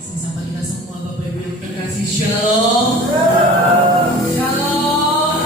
Sapa kita semua Bapak Ibu yang terkasih. Shalom. Shalom.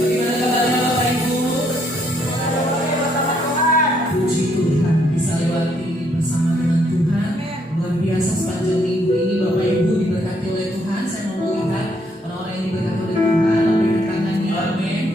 Bagaimana kabarnya Bapak Ibu? Puji Tuhan bisa lewati bersama dengan Tuhan. Luar biasa sepanjang minggu ini Bapak Ibu diberkati oleh Tuhan. Saya mau melihat orang-orang yang diberkati oleh Tuhan. Lambaikan tangannya. Amin.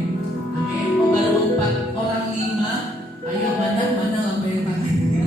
Amin. Oh, baru 4 orang 5. Ayo mana lambaikan tangannya.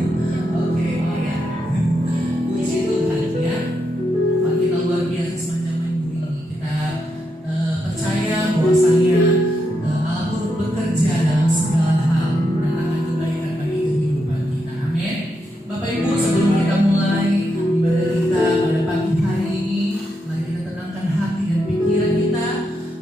Oke, ya. Puji Tuhan ya. Kita luar biasa sepanjang minggu ini. Kita percaya bahwasanya Allah turut bekerja dalam segala hal dan akan kebaikan bagi kehidupan kita. Amin. Bapak Ibu, sebelum kita mulai ibadah kita pada pagi hari ini, mari kita tenangkan hati dan pikiran kita.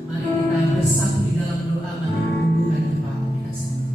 Mari kita bersatu di dalam doa, mari tundukkan kepala kita semua.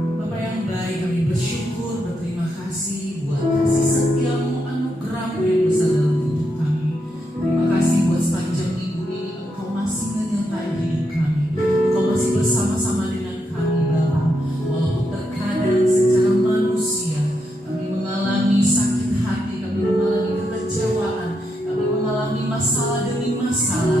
Bapak yang baik, kami bersyukur, berterima kasih buat kasih setiamu, anugerahmu yang besar dalam hidup kami. Terima kasih buat sepanjang minggu ini Engkau masih menyertai hidup kami. Engkau masih bersama-sama dengan kami Bapa. Walaupun terkadang secara manusia kami mengalami sakit hati, kami mengalami kekecewaan, kami mengalami masalah demi masalah,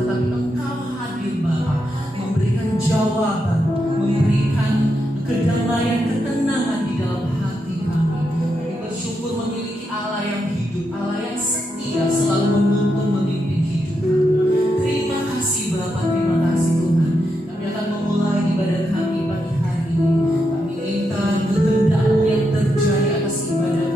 tetapi Engkau hadir Bapa, memberikan jawaban, memberikan kedamaian, ketenangan di dalam hati kami. Kami bersyukur memiliki Allah yang hidup, Allah yang setia, selalu menuntun memimpin hidup kami. Terima kasih Bapa, terima kasih Tuhan. Kami akan memulai ibadah kami pagi hari ini. Kami minta kehendak-Mu yang terjadi atas ibadah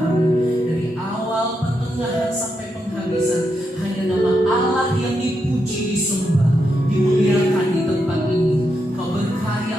kami, dari awal, pertengahan sampai penghabisan. Hanya nama Allah yang dipuji, disembah, dimuliakan di tempat ini. Kau berkarya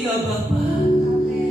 setia Bapa.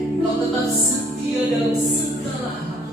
Engkau tetap setia dalam segala hal.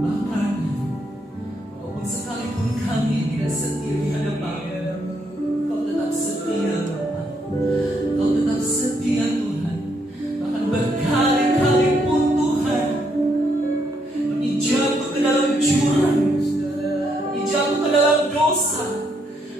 Bahkan walaupun sekalipun kami tidak setia di hadapan-Mu, Engkau tetap setia Bapa. Engkau tetap setia Tuhan. Bahkan berkali-kali pun Tuhan kami jatuh ke dalam jurang, kami jatuh ke dalam dosa,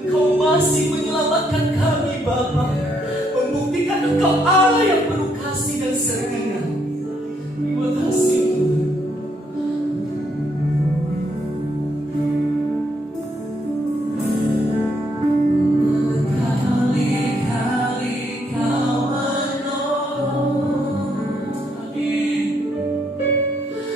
Engkau masih menyelamatkan kami Bapa. Membuktikan Engkau Allah yang penuh kasih dan setia. Terima kasih Tuhan.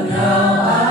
Engkau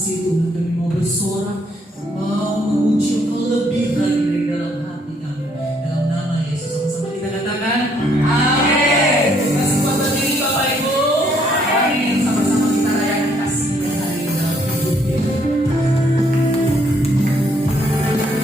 kasih Tuhan, kami mau bersorak, mau memuji Engkau lebih lagi dari dalam hati kami. Dalam nama Yesus, sama-sama kita katakan, amin. Kasih kuatan diri Bapak Ibu. Amin. Sama-sama kita rayakan kasih yang hari ini dalam hidup kita. Sama-sama kami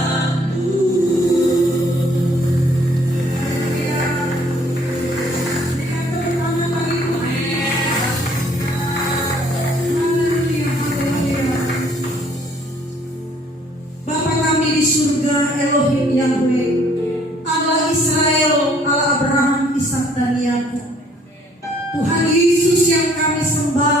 Yesus yang kami sembah,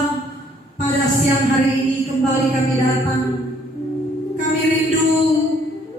pada siang hari ini kembali kami datang. Kami rindu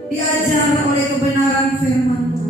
diajar oleh kebenaran firman-Mu.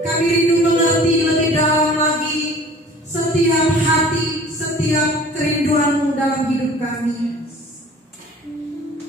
Kami rindu mengerti lebih dalam lagi setiap hati, setiap kerinduan-Mu dalam hidup kami.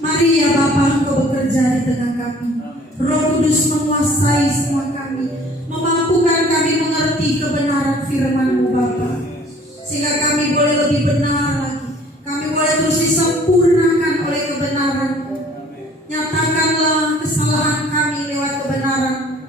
Mari ya Bapa, Engkau bekerja di tengah kami. Roh Kudus menguasai semua kami, memampukan kami mengerti kebenaran firman-Mu Bapa, sehingga kami boleh lebih benar lagi. Kami boleh terus disempurnakan oleh kebenaran-Mu. Nyatakanlah kesalahan kami lewat kebenaran.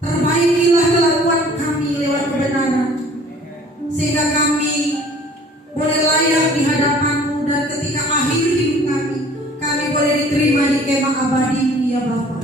Perbaikilah kelakuan kami lewat kebenaran, sehingga kami boleh layak di hadapan-Mu, dan ketika akhir hidup kami boleh diterima di kemah abadi-Mu ya Bapa.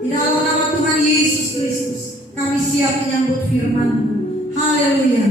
Di dalam nama Tuhan Yesus Kristus, kami siap menyambut firman-Mu. Haleluya.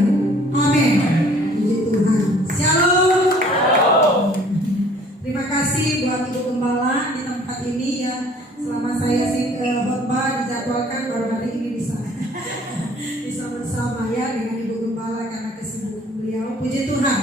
Amin. Puji Tuhan. Shalom. Terima kasih buat Ibu Gembala di tempat ini ya. Selama saya khotbah dijadwalkan, baru hari ini bisa bersama ya dengan Ibu Gembala karena kesibukan beliau. Puji Tuhan.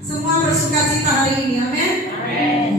Semua bersukacita hari ini. Amin. Amin.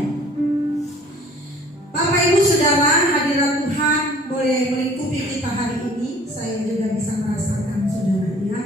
Bapak Ibu Saudara, hadirat Tuhan boleh melingkupi kita hari ini. Saya juga bisa merasakan saudara ya.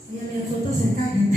Saya lihat foto saya kaget.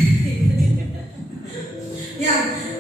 Ya,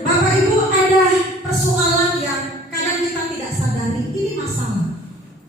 Bapak Ibu, ada persoalan yang kadang kita tidak sadari. Ini masalah.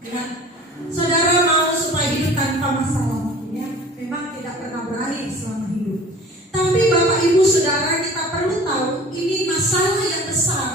Ya. Saudara mau supaya hidup tanpa masalah, ya? Memang tidak pernah berakhir selama hidup. Tapi Bapak Ibu Saudara, kita perlu tahu ini masalah yang besar,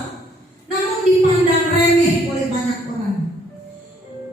namun dipandang remeh oleh banyak orang.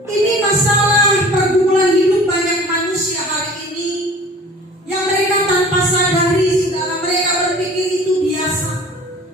Ini masalah pergumulan hidup banyak manusia hari ini yang mereka tanpa sadari, saudara, mereka berpikir itu biasa.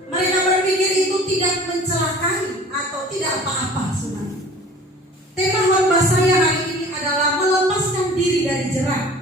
Mereka berpikir itu tidak mencelakai atau tidak apa-apa, saudara. Tema khotbah saya hari ini adalah melepaskan diri dari jerat.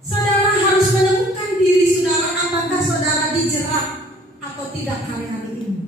Saudara harus menemukan diri saudara, apakah saudara dijerat atau tidak hari-hari ini.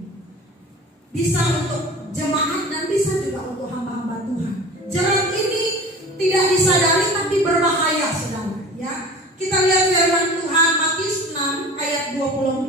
Bisa untuk jemaat dan bisa juga untuk hamba-hamba Tuhan. Jerat ini tidak disadari tapi berbahaya saudara ya. Kita lihat firman Tuhan Matius 6 ayat 24.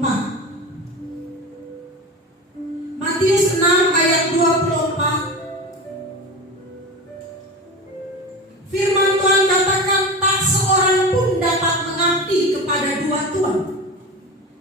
Matius 6 ayat 24. Firman Tuhan katakan, tak seorang pun dapat mengabdi kepada dua tuan.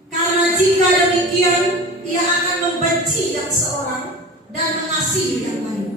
Karena jika demikian, ia akan membenci yang seorang dan mengasihi yang lain.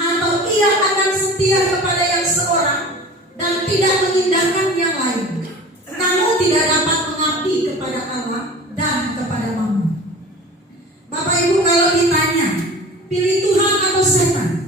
Atau ia akan setia kepada yang seorang dan tidak mengindahkan yang lain. Kamu tidak dapat mengabdi kepada Allah dan kepada Mammon. Bapak Ibu, kalau ditanya, pilih Tuhan atau setan?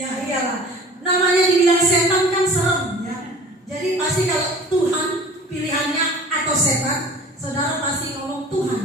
Ya iyalah, namanya dibilang setan kan serem ya. Jadi pasti kalau Tuhan pilihannya atau setan, saudara pasti ngomong Tuhan.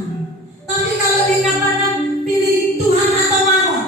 Tapi kalau dikatakan pilih Tuhan atau Mammon,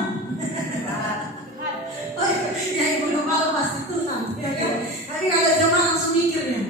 oh ya Ibu Gembala pasti Tuhan ya kan? Tapi kalau jemaat langsung mikirnya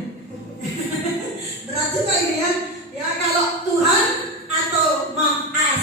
berat juga ini ya. Ya kalau Tuhan atau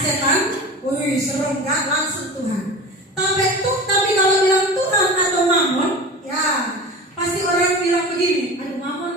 setan, wih serem kan, langsung Tuhan. Tapi kalau bilang Tuhan atau Mammon, ya pasti orang bilang begini, aduh Mammon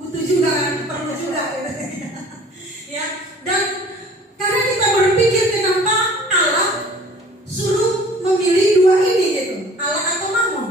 butuh juga kan, perlu juga ya. Dan karena kita berpikir kenapa Allah suruh memilih dua ini gitu, Allah atau Mammon.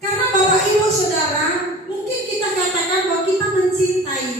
Karena Bapak Ibu Saudara, mungkin kita katakan bahwa kita mencintai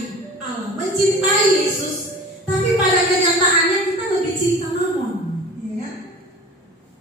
Allah, mencintai Yesus, tapi pada kenyataannya kita lebih cinta Mammon.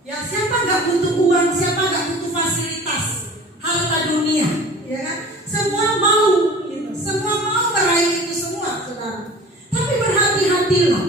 Ya siapa nggak butuh uang, siapa nggak butuh fasilitas, harta dunia, ya kan? Semua mau, gitu. Semua mau meraih itu semua, saudara. Tapi berhati-hatilah,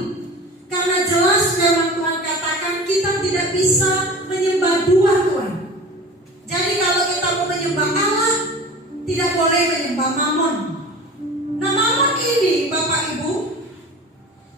karena jelas firman Tuhan katakan kita tidak bisa menyembah dua Tuhan. Jadi kalau kita mau menyembah Allah, tidak boleh menyembah Mammon. Nah Mammon ini, Bapak Ibu,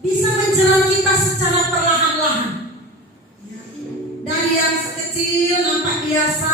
bisa menjerat kita secara perlahan-lahan. Dari yang kecil nampak biasa,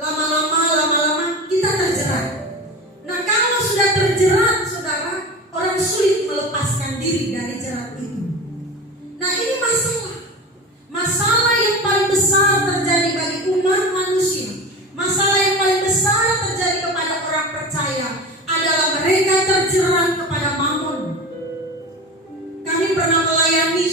lama-lama kita terjerat. Nah kalau sudah terjerat, saudara, orang sulit melepaskan diri dari jerat itu. Nah ini masalah yang paling besar terjadi bagi umat manusia.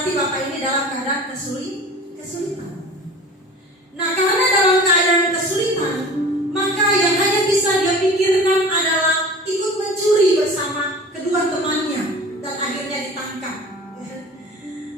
berarti bapak ini dalam keadaan kesulitan. Nah, karena dalam keadaan kesulitan, maka yang hanya bisa dia pikirkan adalah ikut mencuri bersama kedua temannya dan akhirnya ditangkap.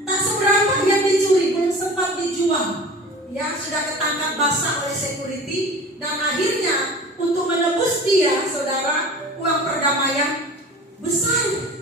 Tak seberapa yang dicuri, belum sempat dijual, ya sudah ketangkap basah oleh security, dan akhirnya untuk menebus dia, saudara, uang perdamaian besar,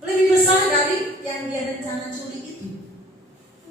lebih besar dari yang dia rencana curi itu.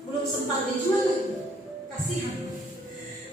Belum sempat dijual lagi, kasihan.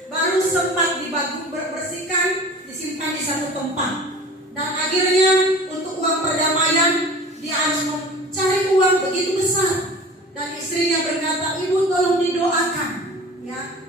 Baru sempat bersihkan, disimpan di satu tempat, dan akhirnya untuk uang perdamaian dia harus mencari uang begitu besar. Dan istrinya berkata, "Ibu tolong didoakan, ya.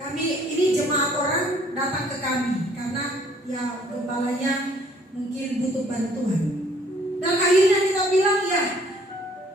Kami ini jemaat orang datang ke kami karena ya gembalanya mungkin butuh bantuan." Dan akhirnya kita bilang, "Ya,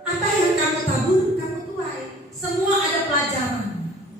apa yang kamu tabur, kamu tuai. Semua ada pelajaran,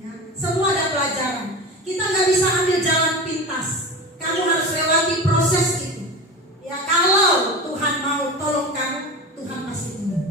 ya. Semua ada pelajaran. Kita nggak bisa ambil jalan pintas. Kamu harus lewati proses itu. Ya, kalau Tuhan mau tolong kamu, Tuhan pasti tolong.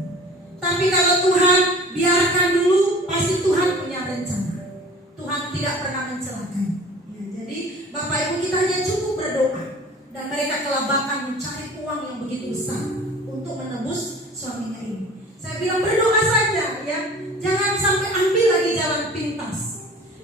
Tapi kalau Tuhan biarkan dulu, pasti Tuhan punya rencana. Tuhan tidak pernah mencelakai." Ya, jadi Bapak Ibu kita hanya cukup berdoa, dan mereka kelabakan mencari uang yang begitu besar untuk menebus suaminya ini. Saya bilang berdoa saja, ya, jangan sampai ambil lagi jalan pintas.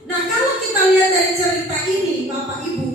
Nah, kalau kita lihat dari cerita ini, Bapak Ibu,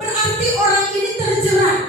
berarti orang ini terjerat,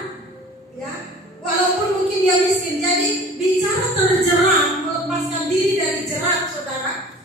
ya, walaupun mungkin dia miskin. Jadi bicara terjerat, melepaskan diri dari jerat, saudara,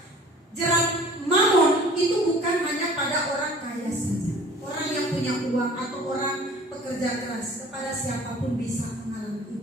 jerat mamon itu bukan hanya pada orang kaya saja, orang yang punya uang atau orang pekerja keras. Kepada siapapun bisa mengalami itu.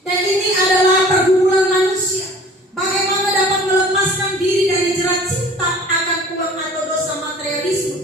Dan ini adalah pergumulan manusia. Bagaimana dapat melepaskan diri dari jerat cinta akan uang atau dosa materialisme,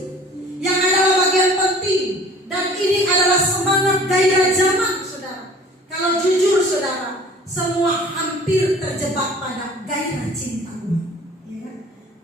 yang adalah bagian penting. Dan ini adalah semangat gairah zaman, saudara. Kalau jujur, saudara, semua hampir terjebak pada gairah cinta uang, ya.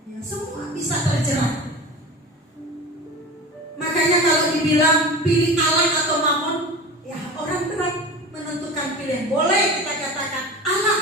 Ya, semua bisa terjerat. Makanya kalau dibilang pilih Allah atau mamon, ya orang berat menentukan pilihan. Boleh kita katakan Allah,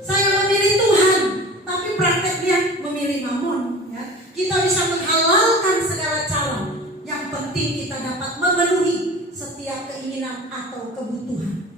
saya memilih Tuhan, tapi prakteknya memilih mamon, ya. Kita bisa menghalalkan segala cara. Yang penting kita dapat memenuhi setiap keinginan atau kebutuhan.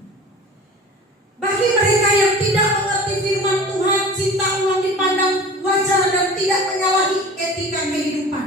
Bagi mereka yang tidak mengerti firman Tuhan, cinta uang dipandang wajar dan tidak menyalahi etika kehidupan.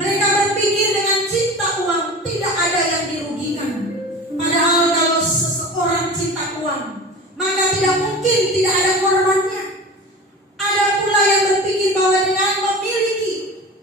Mereka berpikir dengan cinta uang tidak ada yang dirugikan. Padahal kalau seseorang cinta uang, maka tidak mungkin tidak ada korbannya. Ada pula yang berpikir bahwa dengan memiliki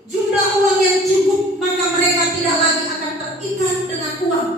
jumlah uang yang cukup, maka mereka tidak lagi akan terikat dengan uang.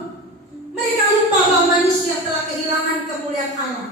Mereka lupa bahwa manusia telah kehilangan kemuliaan Allah.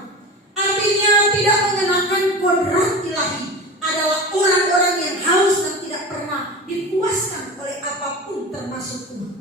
Artinya tidak mengenakan kodrat ilahi adalah orang-orang yang haus dan tidak pernah dipuaskan oleh apapun termasuk uang.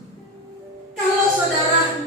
Kalau saudara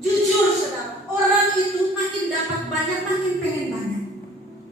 jujur, saudara, orang itu makin dapat banyak makin pengen banyak.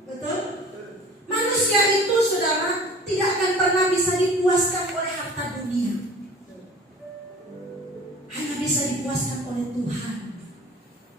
Betul? Manusia itu, saudara, tidak akan pernah bisa dipuaskan oleh harta dunia. Hanya bisa dipuaskan oleh Tuhan.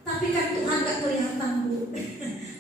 Tapi kan Tuhan gak kelihatan, Bu.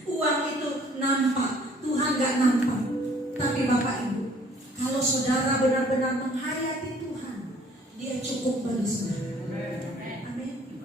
Uang itu nampak, Tuhan gak nampak. Tapi Bapak Ibu, kalau saudara benar-benar menghayati Tuhan, dia cukup bagi saudara. Amin.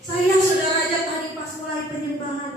Saya, saudara, aja tadi pas mulai penyembahan,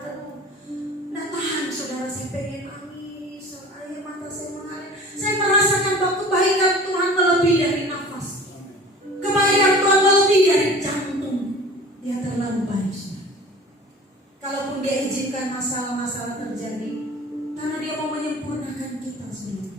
nggak tahan, saudara, saya pengen nangis, air mata saya mengalir. Saya merasakan bahwa kebaikan Tuhan melebihi dari nafas, kebaikan Tuhan melebihi dari jantung. Dia terlalu baik, saudara. Kalaupun dia izinkan masalah-masalah terjadi, karena dia mau menyempurnakan kita, saudara.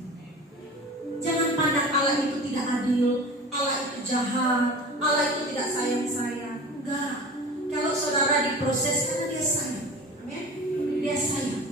Jangan pandang Allah itu tidak adil, Allah itu jahat, Allah itu tidak sayang saya. Enggak. Kalau saudara diproses karena dia sayang, amin. Dia sayang.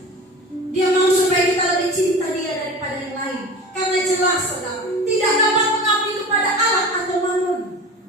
Dia mau supaya kita lebih cinta dia daripada yang lain. Karena jelas, saudara, tidak dapat mengabdi kepada Allah atau mamon.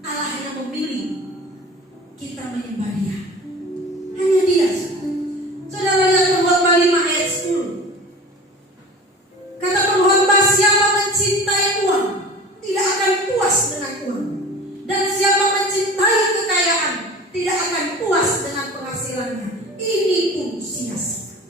Allah hanya memilih kita menyembah Dia. Hanya Dia, saudara. Saudara lihat Pengkhotbah 5 ayat 10. Kata pengkhotbah, siapa mencintai uang tidak akan puas dengan uang, dan siapa mencintai kekayaan tidak akan puas dengan penghasilannya. Ini pun sia-sia.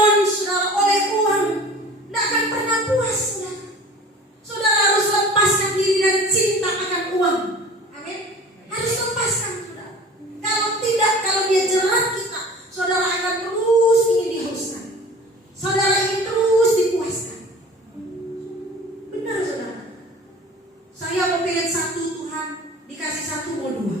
pengen satu Tuhan, dikasih satu mau dua.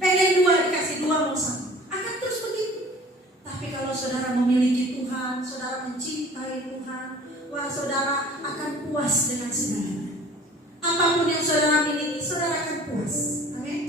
Pengen dua, dikasih dua mau satu. Akan terus begitu. Tapi kalau saudara memiliki Tuhan, saudara mencintai Tuhan, wah saudara akan puas dengan segalanya. Apapun yang saudara miliki, saudara akan puas. Amin.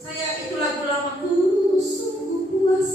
Saya itu lagu lama, ku sungguh puas,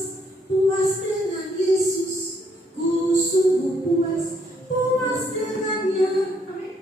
puas dengan Yesus. Ku sungguh puas, puas dengannya. Amin.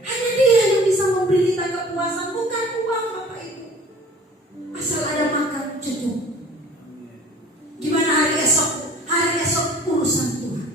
Hanya Dia yang bisa memberi kita kepuasan, bukan uang Bapak Ibu. Asal ada makan cukup. Gimana hari esok? Hari esok urusan Tuhan.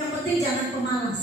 Yang penting jangan pemalas.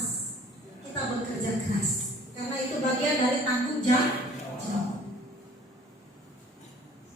Kita bekerja keras. Karena itu bagian dari tanggung jawab.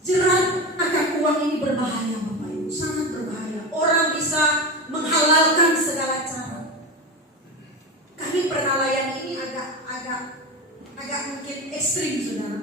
Jerat akan uang ini berbahaya Bapak Ibu. Sangat berbahaya. Orang bisa menghalalkan segala cara. Kami pernah layani ini agak mungkin ekstrim saudara.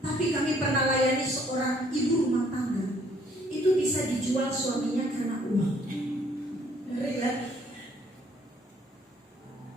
Tapi kami pernah layani seorang ibu rumah tangga. Itu bisa dijual suaminya karena uang. Ngeri ya?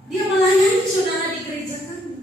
Dia melayani saudara di gereja kami.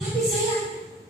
Tapi saya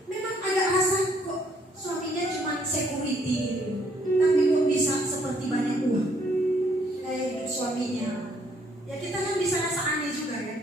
memang agak rasa kok suaminya cuma security gitu. Tapi kok bisa seperti banyak uang kayak hidup suaminya. Ya kita kan bisa rasa aneh juga ya.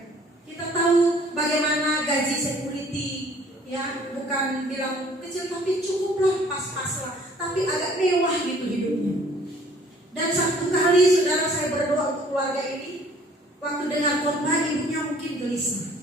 Kita tahu bagaimana gaji security. Ya bukan bilang kecil tapi cukuplah, pas-pas lah. Tapi agak mewah gitu hidupnya. Dan satu kali saudara saya berdoa untuk keluarga ini. Waktu dengar khotbah ibunya mungkin gelisah.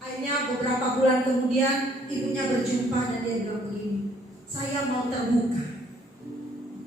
Akhirnya beberapa bulan kemudian ibunya berjumpa dan dia bilang begini, saya mau terbuka.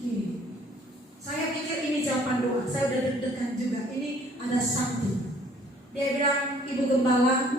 Gini, saya pikir ini jawaban doa. Saya udah deg-degan juga. Ini ada satu. Dia bilang, Ibu Gembala,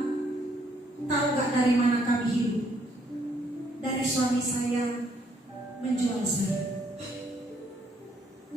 tahu gak dari mana kami hidup? Dari suami saya menjual saya.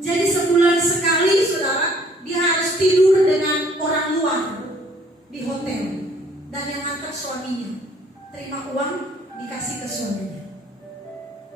Jadi sebulan sekali saudara, dia harus tidur dengan orang luar di hotel. Dan yang ngantar suaminya. Terima uang, dikasih ke suaminya.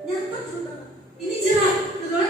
Nyata saudara. Ini jerat, betul?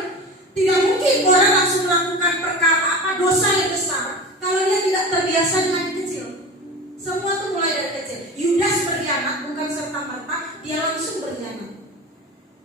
Tidak mungkin orang langsung melakukan perkara apa dosa yang besar kalau dia tidak terbiasa dengan yang kecil. Semua itu mulai dari kecil. Yudas berkhianat bukan serta merta dia langsung berkhianat.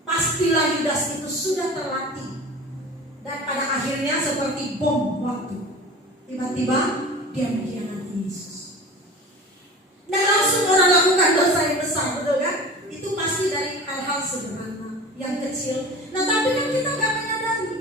Pastilah Yudas itu sudah terlatih. Dan pada akhirnya seperti bom waktu. Tiba-tiba dia mengkhianati Yesus. Dan langsung orang lakukan dosa yang besar, betul kan? Itu pasti dari hal-hal sederhana, yang kecil. Nah tapi kan kita gak menyadari.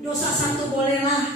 Dosa satu bolehlah,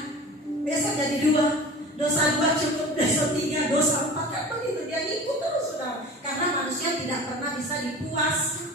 besok jadi dua. Dosa dua cukup, dosa tiga, dosa empat. Kan begitu, dia ngikut terus saudara. Karena manusia tidak pernah bisa dipuaskan.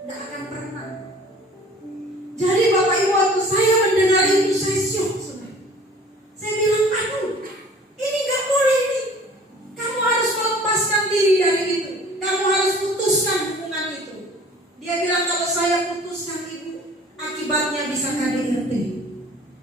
Tidak akan pernah. Jadi Bapak Ibu, waktu saya mendengar itu saya syok saudara. Saya bilang, aduh, ini gak boleh ini. Kamu harus melepaskan diri dari itu. Kamu harus putuskan hubungan itu. Dia bilang kalau saya putuskan ibu, akibatnya bisa KDRT.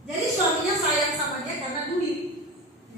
Jadi suaminya sayang sama dia karena duit.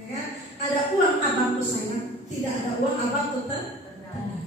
Ya, ada uang abangku sayang, tidak ada uang abangku tenang.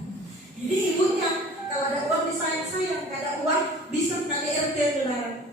Jadi ibunya kalau ada uang disayang-sayang, kalau ada uang bisa KDRT saudara.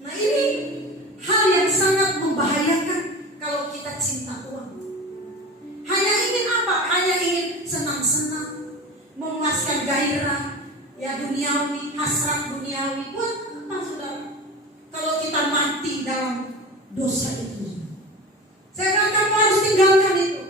Nah ini hal yang sangat membahayakan kalau kita cinta uang. Hanya ingin apa? Hanya ingin senang-senang, memuaskan gairah, ya duniawi, hasrat duniawi. Buat apa saudara? Kalau kita mati dalam dosa itu, saya katakan kamu harus tinggalkan itu.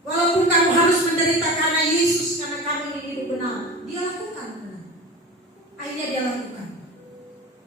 Walaupun kamu harus menderita karena Yesus, karena kamu ingin hidup benar, dia lakukan benar. Akhirnya dia lakukan.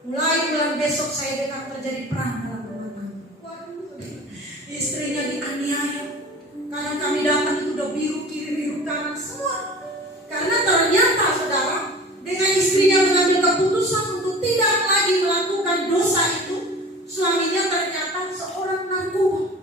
Mulai bulan besok saya dengar terjadi perang dalam rumah tangga. Waduh, istrinya dianiaya. Kadang kami datang itu udah biru kiri, biru kanan semua. Karena ternyata saudara, dengan istrinya mengambil keputusan untuk tidak lagi melakukan dosa itu, suaminya ternyata seorang narkoba,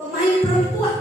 pemain perempuan.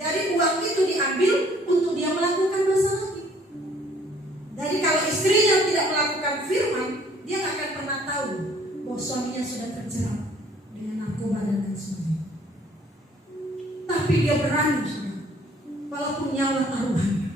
Jadi uang itu diambil untuk dia melakukan dosa lagi. Jadi kalau istrinya tidak melakukan firman, dia nggak akan pernah tahu bahwa suaminya sudah terjerat dengan narkoba dan lain sebagainya. Tapi dia berani, walaupun nyawa taruhannya.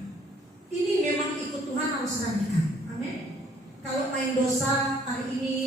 Ini memang ikut Tuhan harus radikal. Amin. Kalau main dosa hari ini,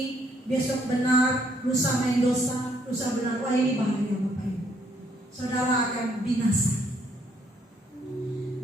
besok benar, lusa main dosa, lusa benar. Wah ini bahaya Bapak Ibu. Saudara akan binasa.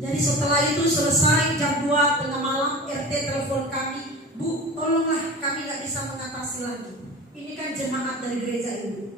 Jadi Jadi setelah itu selesai jam 2 tengah malam, RT telepon kami, Bu, tolonglah kami gak bisa mengatasi lagi. Ini kan jemaat dari gereja ini.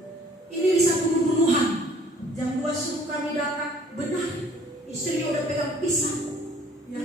Ini bisa bunuh-bunuhan. Jam 2 suruh kami datang, benar. Istrinya udah pegang pisau. Ya.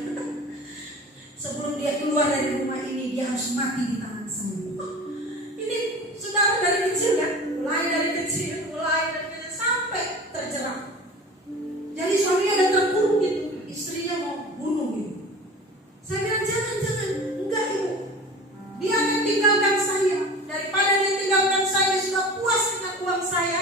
Sebelum dia keluar dari rumah ini, dia harus mati di tangan saya. Ini saudara dari kecil kan? Mulai dari kecil sampai terjerat. Jadi suaminya udah terkurung gitu. Istrinya mau bunuh gitu. Saya bilang jangan, enggak ibu. Dia akan tinggalkan saya. Daripada dia tinggalkan saya, sudah puas dengan uang saya.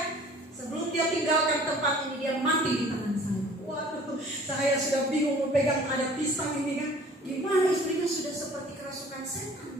Sebelum dia tinggalkan tempat ini, dia mati di tangan saya. Waduh, saya sudah bingung memegang ada pisang ini kan. Gimana istrinya sudah seperti kerasukan setan.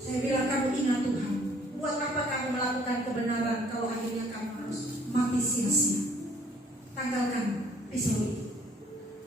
Saya bilang kamu ingat Tuhan. Buat apa kamu melakukan kebenaran kalau akhirnya kamu harus mati sia-sia? Tanggalkan pisau itu.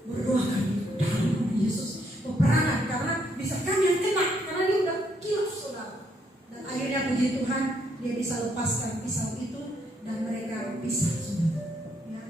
Berdoakan dalam nama Yesus. Peperangan karena bisa kami yang kena karena dia udah kilaf saudara. Dan akhirnya puji Tuhan dia bisa lepaskan pisau itu dan mereka pisah saudara. Ya.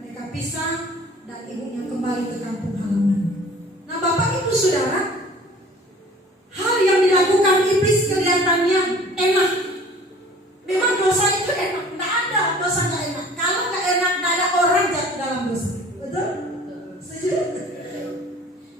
Mereka pisah dan ibunya kembali ke kampung halaman. Nah Bapak Ibu Saudara, hal yang dilakukan iblis kelihatannya enak. Memang dosa itu enak, tidak ada dosa nggak enak. Kalau nggak enak, tidak ada orang jatuh dalam dosa. Betul? Setuju?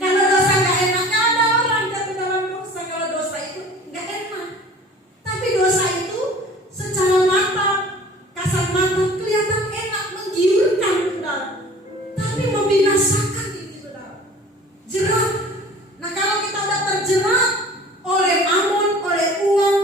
Kalau dosa nggak enak, nggak ada orang jatuh dalam dosa. Kalau dosa itu nggak enak. Tapi dosa itu secara mata, kasat mata kelihatan enak, menggiurkan, saudara. Tapi membinasakan ini, saudara. Jerat. Nah kalau kita udah terjerat oleh mammon, oleh uang,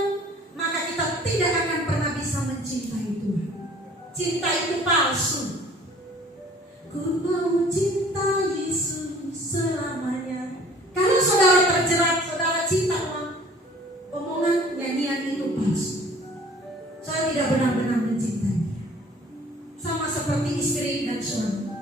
maka kita tidak akan pernah bisa mencintai Tuhan. Cinta itu palsu. Ku mau cinta Yesus selamanya. Kalau saudara terjerat, saudara cinta uang, omongan nyanyian itu palsu. Saya tidak benar-benar mencintai. Sama seperti istri dan suami.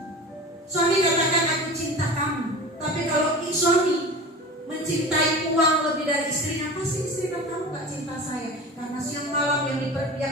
Suami katakan aku cinta kamu, tapi kalau suami mencintai uang lebih dari istrinya, pasti istri dan kamu gak cinta saya. Karena siang malam yang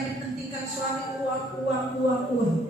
dipentingkan suami uang.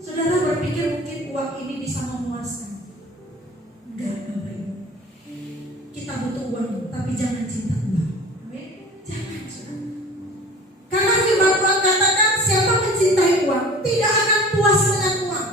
Saudara berpikir mungkin uang ini bisa memuaskan? Enggak, Bapak Ibu. Kita butuh uang, tapi jangan cinta uang. Amin? Jangan, saudara. Karena firman Tuhan katakan siapa mencintai uang tidak akan puas dengan uang.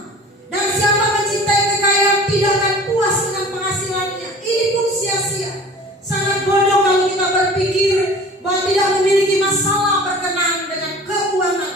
Dan siapa mencintai kekayaan tidak akan puas dengan penghasilannya. Ini pun sia-sia. Sangat bodoh kalau kita berpikir bahwa tidak memiliki masalah berkenaan dengan keuangan.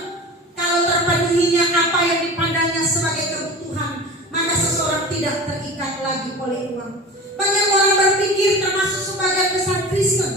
Kalau terpenuhinya apa yang dipandangnya sebagai kebutuhan, maka seseorang tidak terikat lagi oleh uang. Banyak orang berpikir, termasuk sebagian besar Kristen,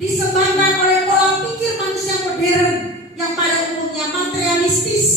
disebabkan oleh pola pikir manusia modern yang pada umumnya materialistis.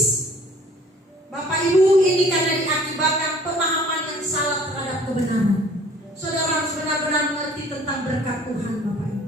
Bapak Ibu, ini karena diakibatkan pemahaman yang salah terhadap kebenaran. Saudara harus benar-benar mengerti tentang berkat Tuhan, Bapak Ibu.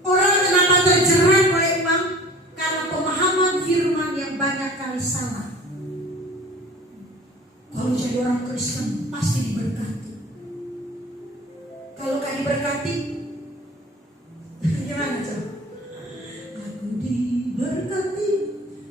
Orang kenapa terjerat oleh uang? Karena pemahaman firman yang banyak kali salah. Kalau jadi orang Kristen pasti diberkati. Kalau gak diberkati, gimana coba? Aku diberkati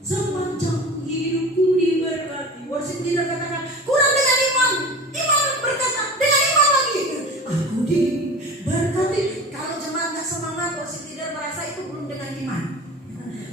sepanjang hidupku diberkati. Worship leader katakan kurang dengan iman. Iman berkata dengan iman lagi. Aku diberkati. Kalau jemaat gak semangat, worship leader merasa itu belum dengan iman.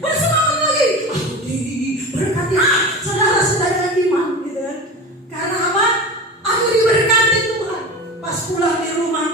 Bersemangat lagi. Aku diberkati. Saudara sudah dengan iman, gitu kan? Karena apa? Aku diberkati Tuhan. Pas pulang di rumah,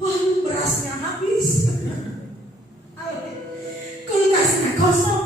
wah berasnya habis. Kulkasnya kosong.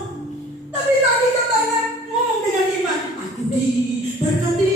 Tapi tadi katanya ngomong dengan iman. Aku diberkati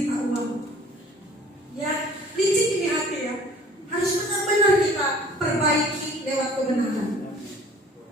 minta uang. Ya, licik ini hati ya. Harus benar-benar kita perbaiki lewat kebenaran.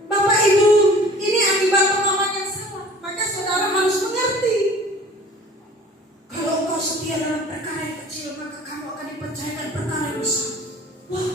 Bapak Ibu, ini akibat pemahaman yang salah. Maka saudara harus mengerti. Kalau engkau setia dalam perkara yang kecil, maka kamu akan dipercayakan perkara yang besar. Wah,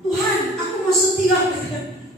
Tuhan, aku mau setia.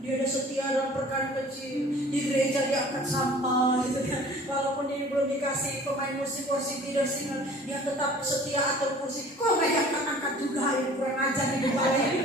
Dia udah setia dalam perkara kecil. Di gereja dia angkat sampah, gitu kan. Walaupun dia belum dikasih pemain musik, kursi leader, singer, dia tetap setia atur kursi. Kok nggak diangkat-angkat juga, yang kurang ajar di gembala ini.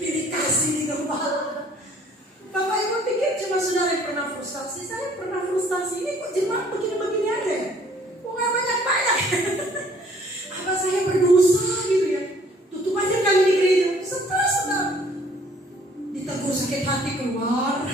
Pilih kasih di gembala. Bapak Ibu pikir cuma saudara yang pernah frustasi. Saya pernah frustasi. Ini kok jemaat begini-begini aja ya? Kok nggak banyak-banyak? Apa saya berdosa gitu ya? Tutup aja kali di gereja. Stres saudara. Ditegur sakit hati keluar.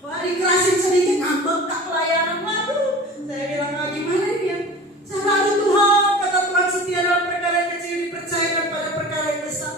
Wah, dikerasin sedikit ngambek tak pelayanan. Waduh, saya bilang gimana ini ya? Selalu Tuhan, kata Tuhan setia dalam perkara yang kecil dipercayakan pada perkara yang besar.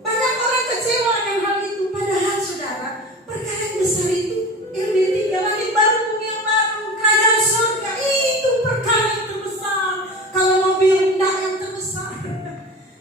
Banyak orang kecewa dengan hal itu. Padahal saudara, perkara yang besar itu yang ditinggal langit baru, bumi yang baru, kerajaan surga, itu perkara yang terbesar. Kalau mobil tidak yang terbesar,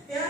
ya,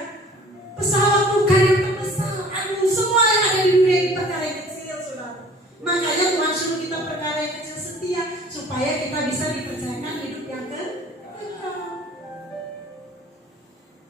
pesawat bukan yang terbesar. Aduh, semua yang ada di dunia ini perkara yang kecil, saudara. Makanya Tuhan suruh kita perkara yang kecil setia supaya kita bisa dipercayakan hidup yang kekal.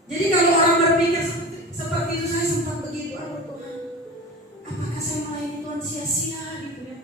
Jadi kalau orang berpikir seperti itu, saya sempat begitu, aduh Tuhan, apakah saya melayani Tuhan sia-sia gitu ya?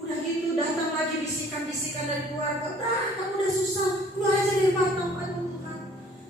Udah gitu datang lagi bisikan-bisikan dari keluarga, kamu udah susah, keluar aja dari Batam, aduh Tuhan.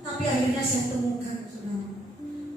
Tapi akhirnya saya temukan, saudara,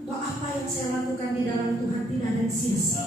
bahwa apa yang saya lakukan di dalam Tuhan tidak ada sia-sia.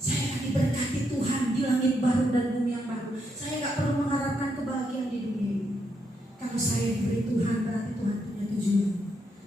Saya akan diberkati Tuhan di langit baru dan bumi yang baru. Saya nggak perlu mengharapkan kebahagiaan di dunia ini. Kalau saya diberi Tuhan, berarti Tuhan punya tujuan.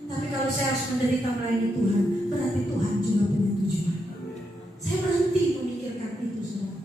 Tapi kalau saya harus menderita melayani Tuhan, berarti Tuhan juga punya tujuan. Saya berhenti memikirkan itu, saudara.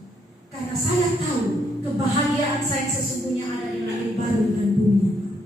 Karena saya tahu kebahagiaan saya sesungguhnya ada di langit baru dan bumi yang baru.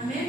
Amin.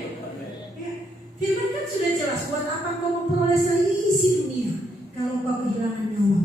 Ya, firman kan sudah jelas, buat apa kau memperoleh seisi dunia kalau kau kehilangan nyawa?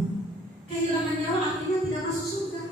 Kehilangan nyawa artinya tidak masuk surga.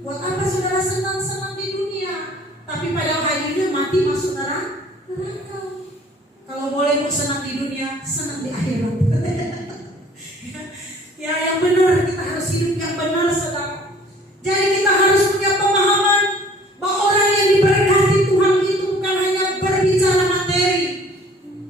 Buat apa saudara senang-senang di dunia, tapi pada akhirnya mati masuk neraka? Kalau boleh senang di dunia, senang di akhirat. Ya, yang benar, kita harus hidup yang benar, saudara. Jadi kita harus punya pemahaman bahwa orang yang diberkati Tuhan itu bukan hanya berbicara materi,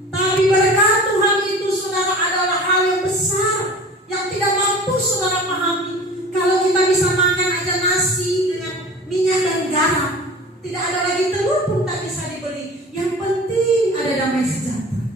tapi berkat Tuhan itu, saudara, adalah hal yang besar yang tidak mampu saudara pahami. Kalau kita bisa makan aja nasi dengan minyak dan garam, tidak ada lagi telur pun tak bisa dibeli. Yang penting ada damai sejahtera.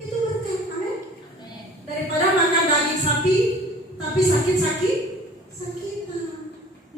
Itu berkat, amin. Daripada makan daging sapi tapi sakitan.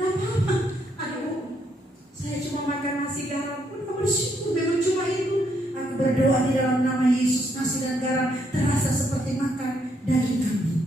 Tidak apa-apa. Aduh, saya cuma makan nasi garam pun aku bersyukur memang cuma itu. Aku berdoa di dalam nama Yesus, nasi dan garam terasa seperti makan daging kambing.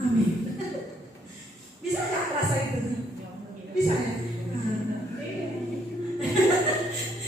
Amin. Bisa nggak rasa itu? Bisa ya?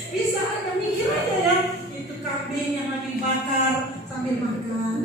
Bisa, ya mikir aja ya. Itu kambing yang lagi bakar sambil makan.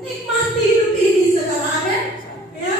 Nikmati hidup ini, saudara. Amin. Ya.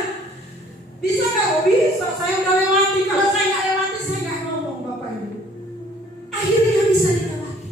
Bisa nggak? Oh bisa. Saya udah lewati. Kalau saya nggak lewati, saya nggak ngomong, Bapak Ibu. Akhirnya bisa dilewati.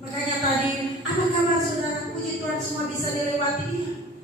Makanya tadi, apa kabar saudara? Puji Tuhan semua bisa dilewati.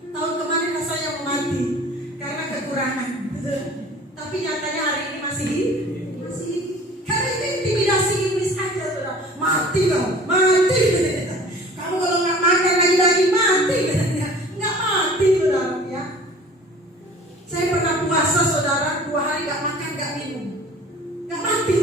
Tahun kemarin rasanya mau mati karena kekurangan. Tapi nyatanya hari ini masih. Karena itu intimidasi iblis aja, saudara. Mati dong, mati. Kamu kalau nggak makan lagi daging mati, nggak mati, saudara. Ya. Saya pernah puasa, saudara, 2 hari nggak makan, nggak minum, nggak mati.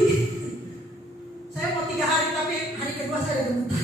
Saya mau 3 hari, tapi hari kedua saya udah gemetar.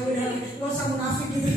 Udah, nggak usah munafik gitu.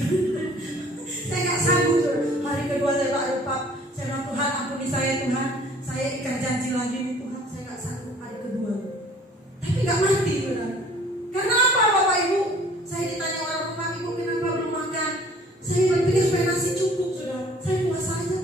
Saya nggak sanggup, saudara. Hari kedua saya tak lupa. Saya bilang, Tuhan ampuni saya, Tuhan. Saya ikat janji lagi nih, Tuhan. Saya nggak sanggup hari kedua. Tapi nggak mati, saudara. Karena apa, Bapak Ibu? Saya ditanya orang rumah, Ibu kenapa belum makan? Saya berpikir supaya nasi cukup, saudara. Saya puasa aja.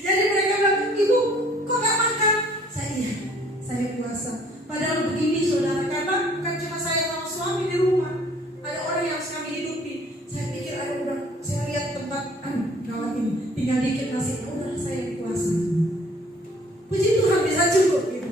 Jadi mereka bilang, Ibu kok nggak makan? Saya puasa. Padahal begini, saudara, karena bukan cuma saya sama suami di rumah, ada orang yang kami hidupi. Saya pikir, udah, saya lihat tempat, gawat ini, tinggal dikit nasi, udah saya puasa. Puji Tuhan bisa cukup gitu.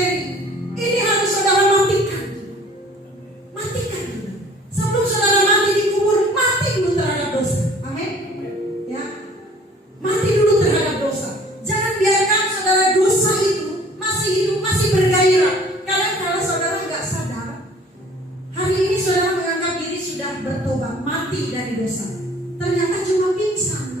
bertobat, mati dari dosa. Ternyata cuma pingsan,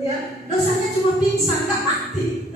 ya, dosanya cuma pingsan, gak mati.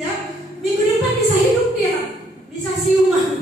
Ya, minggu depan bisa hidup dia, bisa siuman.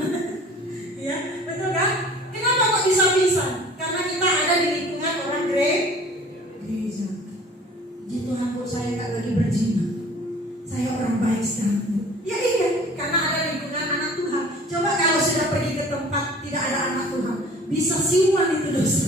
Ya, betul kan? Kenapa kok bisa pingsan? Karena kita ada di lingkungan orang gereja. Ji Tuhan, kok saya gak lagi berzina, saya orang baik sekarang. Ya iya, karena ada lingkungan anak Tuhan. Coba kalau sudah pergi ke tempat tidak ada anak Tuhan, bisa siuman itu dosa.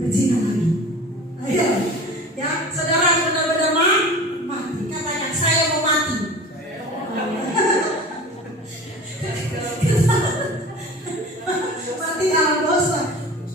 Berzina lagi. Ayo, ya, saudara benar-benar mati. Katakan, saya mau mati. Mati dalam dosa.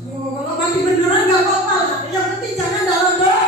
Kalau mati beneran gak apa-apa lah. Yang penting jangan dalam dosa.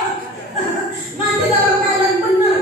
Mati dalam keadaan benar.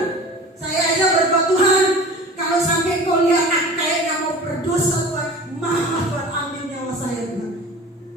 Saya aja berdoa, Tuhan, kalau sampai kau lihat aku kayaknya mau berdosa, Tuhan, maaf Tuhan, ambil nyawa saya, Tuhan.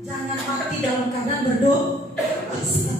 Jangan mati dalam keadaan berdosa.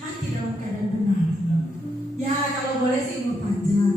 Mati dalam keadaan benar. Ya, kalau boleh sih umur panjang.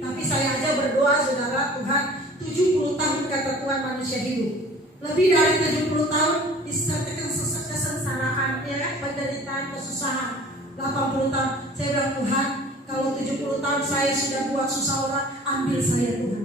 Tapi saya aja berdoa, saudara, Tuhan, 70 tahun kata Tuhan manusia hidup. Lebih dari 70 tahun disertakan kesengsaraan, ya kan, penderitaan, kesusahan. 80 tahun. Saya bilang, Tuhan, kalau 70 tahun saya sudah buat susah orang, ambil saya, Tuhan.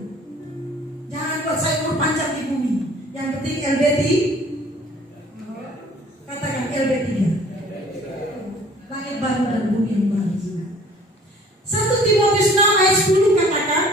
Jangan buat saya umur panjang di bumi. Yang penting LB3. Katakan LB3. Langit baru dan bumi yang baru. 1 Timotius 6 ayat 10 katakan,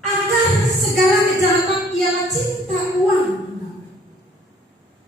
akar segala kejahatan ialah cinta uang.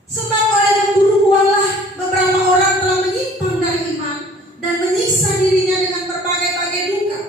Sebab oleh memburu uanglah beberapa orang telah menyimpang dari iman dan menyiksa dirinya dengan berbagai-bagai duka.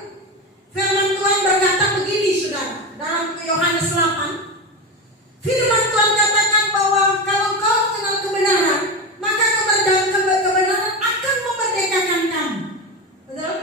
Firman Tuhan berkata begini, saudara, dalam Yohanes 8. Firman Tuhan katakan bahwa kalau kau mengenal kebenaran, maka kebenaran akan memerdekakan kamu. Betul?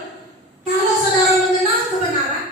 Kalau saudara mengenal kebenaran,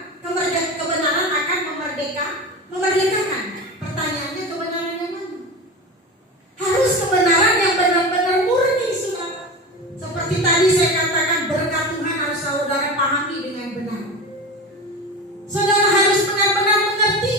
kebenaran akan memerdekakan. Pertanyaannya, kebenaran yang mana? Harus kebenaran yang benar-benar murni, saudara. Seperti tadi saya katakan, berkat Tuhan harus saudara pahami dengan benar. Saudara harus benar-benar mengerti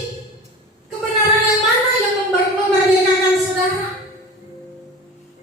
kebenaran yang mana yang memerdekakan saudara.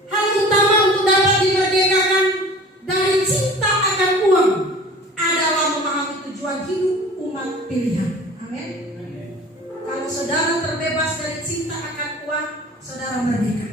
Hal utama untuk dapat dimerdekakan dari cinta akan uang adalah memahami tujuan hidup umat pilihan. Amin. Kalau saudara terbebas dari cinta akan uang, saudara merdeka.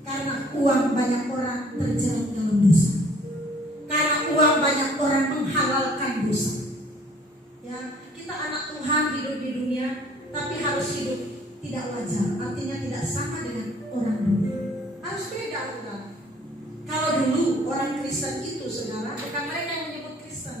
Karena uang banyak orang terjerat dalam dosa. Karena uang banyak orang menghalalkan dosa. Ya, kita anak Tuhan hidup di dunia, tapi harus hidup tidak wajar. Artinya tidak sama dengan orang dunia. Harus beda, saudara. Kalau dulu orang Kristen itu, saudara, bukan mereka yang menyebut Kristen.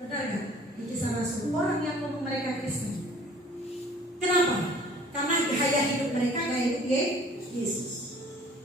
Benar gak? Di Kisah Rasul, orang yang ngomong mereka Kristen. Kenapa? Karena gaya hidup mereka gaya hidup Yesus.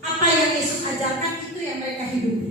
Apa yang Yesus ajarkan itu yang mereka hidupi.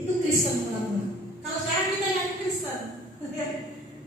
Itu Kristen mula-mula. Kalau sekarang kita yang Kristen,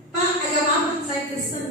Pak, agama apa? Saya Kristen.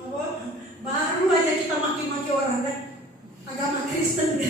Apa? Baru aja kita maki-maki orang kan? Agama Kristen.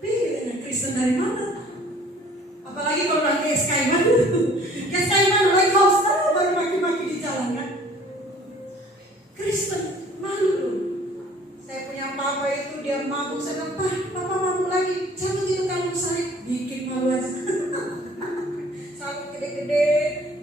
Kristen dari mana? Apalagi kalau lagi SKI mana? SKI mana? Lagi hostel baru maki-maki di jalan kan? Kristen, malu loh. Saya punya papa itu, dia mabuk. Saya bilang, Pak, papa mabuk lagi. Cabut itu kamu salib. Bikin malu aja. Salib gede-gede,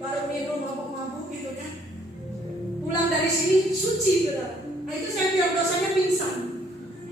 baru minum mabuk-mabuk gitu kan. Pulang dari sini suci, saudara. Nah itu saya biar dosanya pingsan.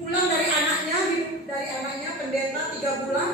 Pulang dari anaknya pendeta 3 bulan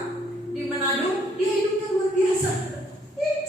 di Manado, dia hidupnya luar biasa.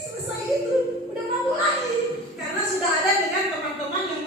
Selesai itu udah mabuk lagi karena sudah ada dengan teman-teman yang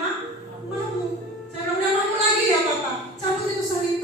mabuk. Saya bilang, udah mabuk lagi ya Papa, cabut itu salib.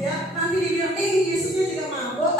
Ya nanti dibilang Yesusnya juga mabuk.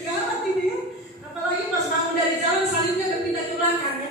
Gawat ini ya. Apalagi pas bangun dari jalan salibnya udah pindah ke belakang ya.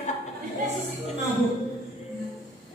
Yesus itu mabuk.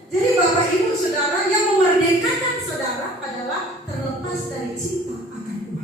Jadi Bapak Ibu Saudara, yang memerdekakan saudara adalah terlepas dari cinta akan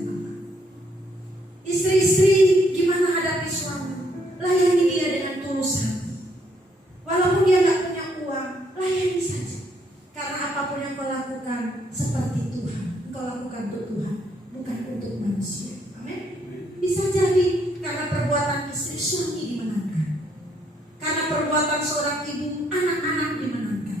kedaulatan seorang ibu, anak-anak dimenangkan.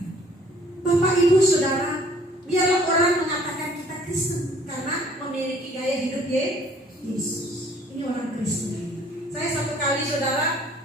Bapak Ibu Saudara, biarlah orang mengatakan kita Kristen karena memiliki gaya hidup Yesus. Ini orang Kristen. Saya satu kali saudara,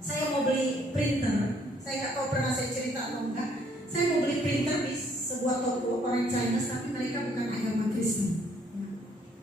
saya mau beli printer. Saya nggak tahu pernah saya cerita atau enggak. Saya mau beli printer di sebuah toko orang China, tapi mereka bukan agama Kristen.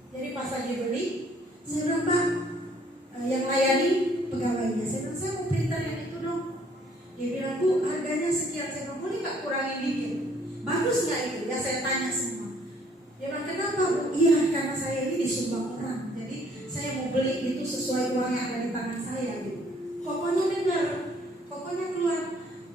Jadi pas lagi beli, saya bilang, Pak, yang layani pegawainya. Saya bilang, saya mau printer yang itu dong. Dia bilang, Bu, harganya sekian. Saya bilang, boleh nggak kurangin dikit? Bagus nggak itu? Ya saya tanya semua. Dia bilang, kenapa Bu? Iya, karena saya ini disumbang orang. Jadi saya mau beli itu sesuai uang yang ada di tangan saya. Gitu. Pokoknya dengar, pokoknya keluar.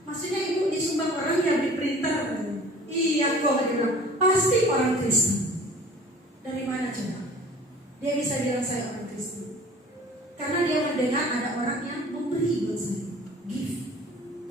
Maksudnya ibu disumbang orang yang di printer. Iya kok, dia bilang, pasti orang Kristen. Dari mana coba? Dia bisa bilang saya orang Kristen karena dia mendengar ada orang yang memberi buat saya, gift,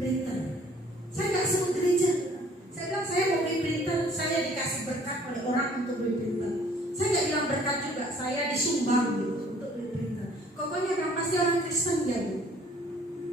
printer. Saya nggak sebut gereja. Saya bilang saya mau beli printer, saya dikasih berkat oleh orang untuk beli printer. Saya nggak bilang berkat juga, saya disumbang gitu untuk beli printer. Pokoknya kan pasti orang Kristen dia.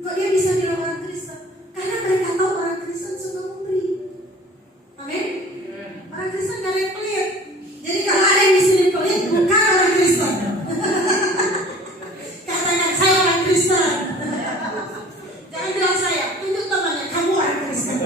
Kok dia bisa bilang orang Kristen? Karena mereka tahu orang Kristen suka memberi. Amin. Orang Kristen nggak ada yang pelit. Jadi kalau ada yang di sini pelit, bukan orang Kristen. Katakan saya orang Kristen. Jangan bilang saya, tunjuk temannya, kamu orang Kristen.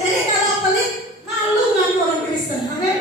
Jadi kalau pelit, malu ngaku orang Kristen. Amin.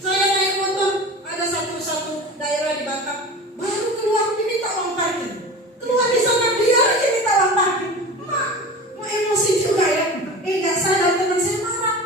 Saya naik motor, ada satu daerah di Batam, baru keluar diminta uang parkir. Keluar di sana dia lagi minta uang parkir. Mak, mau emosi juga ya. Enggak, saya teman saya marah.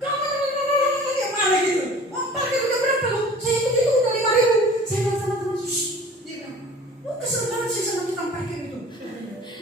Kamu dia marah gitu. Uang parkir udah berapa lo? Saya itu udah 5.000. Saya bilang sama teman, shh. Dia bilang, lu kesel banget sih sama tukang parkir itu.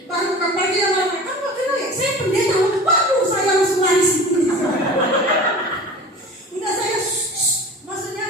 Baru tukang parkir yang marah. Kamu gak kenal ya? Saya pendeta. Waduh, saya langsung lari sih. Udah saya, shh. Maksudnya,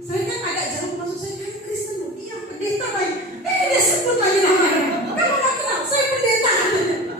saya kan agak jauh. Maksud saya, kayak Kristen loh. Iya, pendeta lagi. Dia sebut lagi namanya. Kamu gak kenal? Saya pendeta.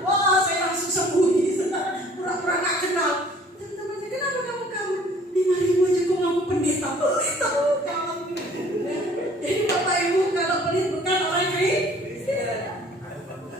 Wah, saya langsung sembunyi. Pura-pura gak kenal. Teman-teman saya, kenapa kamu? 5.000 aja kok ngaku pendeta. Pendeta bukan. Jadi Bapak Ibu kalau pelit bukan orang Kristen.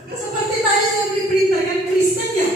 Seperti tadi saya beli printer kan Kristen ya.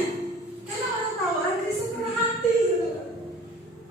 Karena orang tahu orang Kristen murah hati.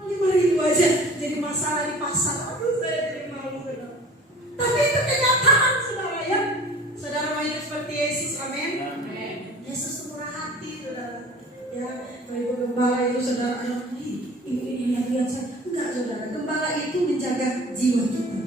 5.000 aja jadi masalah di pasar. Aduh, saya jadi malu. Tapi itu kenyataan saudara ya. Saudara mau hidup seperti Yesus, amin. Yesus murah hati saudara. Ya, kalau ibu gembala itu saudara anak ini lihat saya. Enggak saudara, gembala itu menjaga jiwa kita.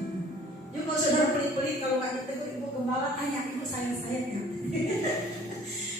Jadi kalau saudara pelit-pelit kalau nggak ditegur ibu gembala tanya ibu sayang-sayang kan.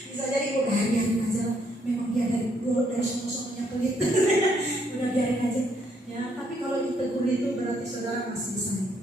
Bisa jadi ibu biarin aja lah. Memang dia dari sono-sononya pelit. Udah biarin aja. Ya, tapi kalau ditegur itu berarti saudara masih disayang.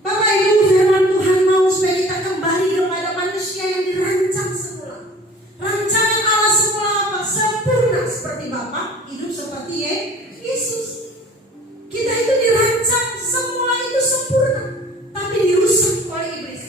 Bapak Ibu, firman Tuhan mau supaya kita kembali kepada manusia yang dirancang semula. Rancangan Allah semula apa? Sempurna seperti Bapa, hidup seperti Yesus. Kita itu dirancang semula itu sempurna, tapi dirusak oleh iblis.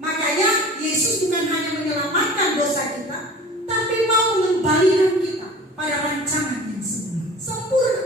Makanya Yesus bukan hanya menyelamatkan dosa kita, tapi mau mengembalikan kita pada rancangan yang semula, sempurna.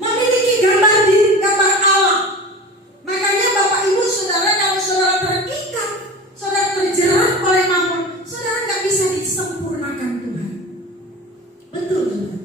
Memiliki gambar diri, gambar Allah. Makanya Bapak Ibu Saudara, kalau saudara terikat, saudara terjerat oleh mamon, saudara nggak bisa disempurnakan Tuhan. Betul saudara.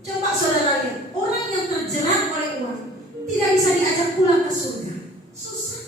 Coba saudara lihat, orang yang terjerat oleh uang tidak bisa diajak pulang ke surga. Susah.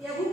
Ya Bu?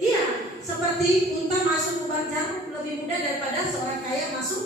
Iya, seperti unta masuk lubang jarum lebih mudah daripada seorang kaya masuk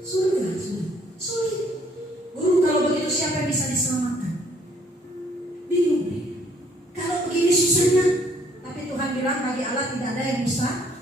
surga. Sulit. Guru, kalau begitu siapa yang bisa diselamatkan? Bingung deh. Kalau begini susahnya, tapi Tuhan bilang bagi Allah tidak ada yang mustahil.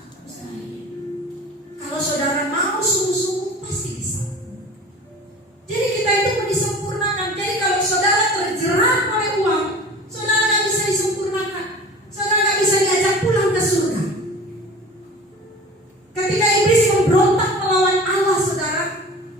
Kalau saudara mau sungguh-sungguh pasti bisa. Jadi kita itu mau disempurnakan. Jadi kalau saudara terjerat oleh uang, saudara nggak bisa disempurnakan. Saudara nggak bisa diajak pulang ke surga. Ketika iblis memberontak melawan Allah saudara,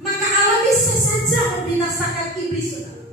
maka Allah bisa saja membinasakan iblis saudara.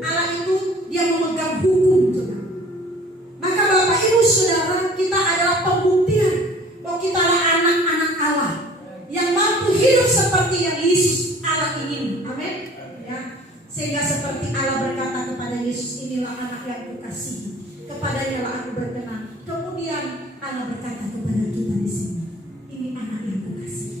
Sehingga seperti Allah berkata kepada Yesus, inilah anak yang kukasihi, kepadanya lah aku berkenan. Kemudian Allah berkata kepada kita di sini, ini anak yang kukasihi,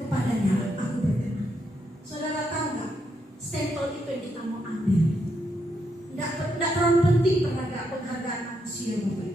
kepadanya lah aku berkenan. Saudara tahu nggak, stempel itu yang kita mau ambil. Tidak terlalu penting penghargaan manusia, Bapak.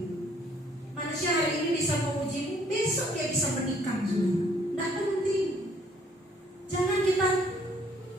Manusia hari ini bisa memujimu, besok dia bisa menikam, saudara. Tidak penting. Jangan kita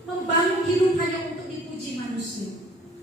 membangun hidup hanya untuk dipuji manusia.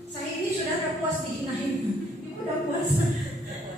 Saya ini sudah puas dihina-hina. Ibu udah puas.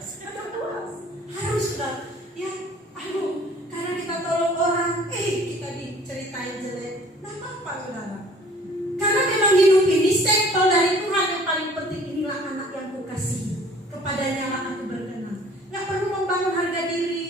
Sudah puas. Harus sudah. Ya, karena kita tolong orang, kita diceritain jelek. Tidak apa-apa, saudara. Karena memang hidup ini stempel dari Tuhan yang paling penting. Inilah anak yang kukasihi, kepadanya lah aku berkenan. Nggak perlu membangun harga diri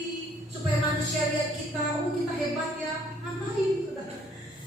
supaya manusia lihat kita, kita hebat ya. Ngapain, saudara?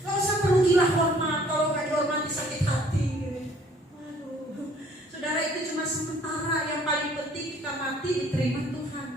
Gak usah perlu gila hormat, kalau gak dihormati sakit hati. Waduh, saudara, itu cuma sementara. Yang paling penting kita mati diterima Tuhan.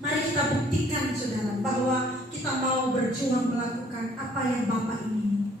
Mari kita buktikan, saudara, bahwa kita mau berjuang melakukan apa yang Bapak ingin.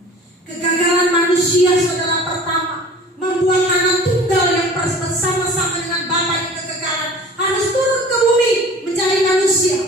Kegagalan manusia, saudara, pertama membuat anak tunggal yang bersama-sama dengan Bapak yang kegagalan harus turun ke bumi menjadi manusia.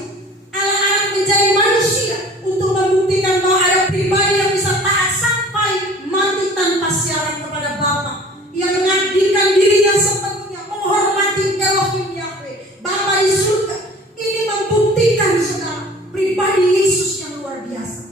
Anak-anak menjadi manusia untuk membuktikan bahwa ada pribadi yang bisa taat sampai mati tanpa syarat kepada Bapa, yang mengabdikan dirinya sepenuhnya, menghormati Elohim Yahweh, Bapa di surga. Ini membuktikan, saudara, pribadi Yesus yang luar biasa.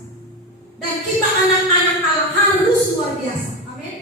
Dan kita anak-anak Allah harus luar biasa. Amin.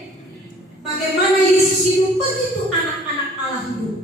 Bagaimana Yesus hidup, begitu anak-anak Allah hidup.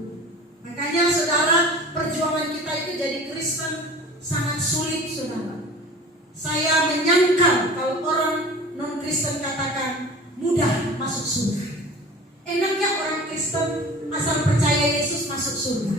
Makanya, saudara, perjuangan kita itu jadi Kristen sangat sulit, saudara. Saya menyangkal kalau orang non-Kristen katakan mudah masuk surga. Enaknya orang Kristen asal percaya Yesus masuk surga.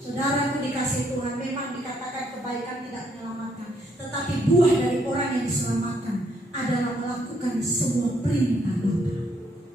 Saudaraku dikasih Tuhan, memang dikatakan kebaikan tidak menyelamatkan, tetapi buah dari orang yang diselamatkan adalah melakukan semua perintah Bapa,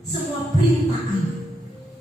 semua perintah Allah.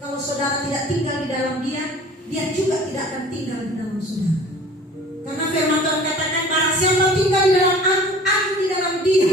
Kalau saudara tidak tinggal di dalam Dia, Dia juga tidak akan tinggal di dalam saudara. Karena firman Tuhan katakan, barang siapa tinggal di dalam aku di dalam Dia,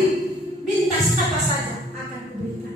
minta apa saja akan kuberikan.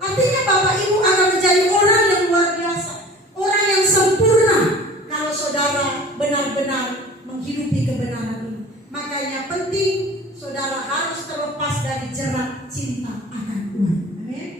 Artinya Bapak Ibu akan menjadi orang yang luar biasa, orang yang sempurna kalau saudara benar-benar menghidupi kebenaran ini. Makanya penting saudara harus terlepas dari jerat cinta akan uang. Amin.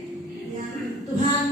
Ya, Tuhan,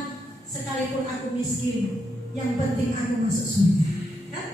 sekalipun aku miskin, yang penting aku masuk surga. Kan?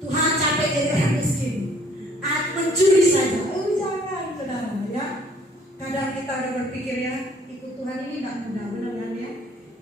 Tuhan, capek jadi orang miskin, aku mencuri saja. Jangan, saudara, ya. Kadang kita ada berpikir ya, ikut Tuhan ini tidak mudah, benar kan ya?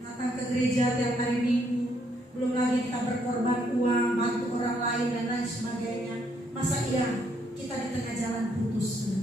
Datang ke gereja tiap hari Minggu, belum lagi kita berkorban uang, bantu orang lain dan lain sebagainya. Masa iya kita di tengah jalan putus?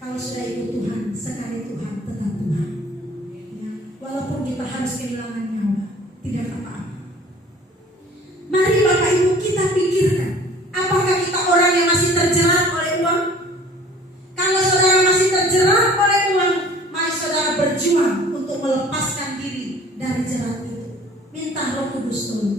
Kalau sudah ikut Tuhan, sekali Tuhan tetap Tuhan. Ya, walaupun kita harus kehilangan nyawa, tidak apa-apa. Mari Bapak Ibu kita pikirkan, apakah kita orang yang masih terjerat oleh uang? Kalau saudara masih terjerat oleh uang, mari saudara berjuang untuk melepaskan diri dari jerat itu. Minta Roh Kudus tolong.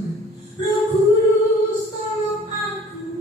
Roh Kudus tolong aku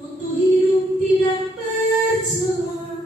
untuk hidup tidak bercela.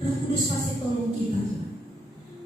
Roh Kudus pasti tolong kita.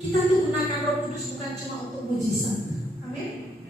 Kita tuh gunakan Roh Kudus bukan cuma untuk mujizat. Amin.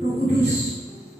Roh Kudus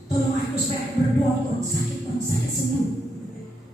tolong aku supaya aku berdoa untuk orang sakit sembuh.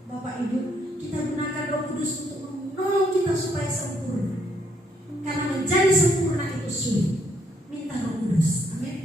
Bapak Ibu, kita gunakan Roh Kudus untuk menolong kita supaya sempurna. Karena menjadi sempurna itu sulit. Minta Roh Kudus. Amin.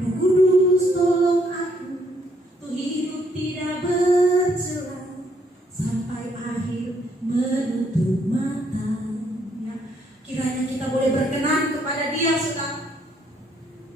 Roh Kudus tolong aku untuk hidup tidak bercela sampai akhir menutup mata. Ya. Kiranya kita boleh berkenan kepada Dia, saudara.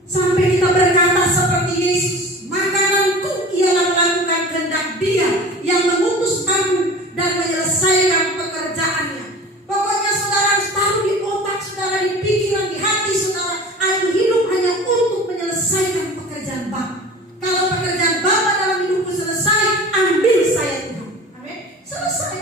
Sampai kita berkata seperti Yesus, makananku ialah melakukan kehendak Dia yang mengutus aku dan menyelesaikan pekerjaannya. Pokoknya saudara harus taruh di otak saudara, di pikiran, di hati saudara, aku hidup hanya untuk menyelesaikan pekerjaan Bapa. Kalau pekerjaan Bapa dalam hidupku selesai, ambil saya Tuhan. Amin. Selesai.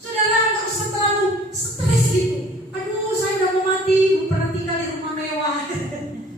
Saudara nggak usah terlalu stres gitu. Aduh, saya udah mau mati, belum pernah tinggal di rumah mewah.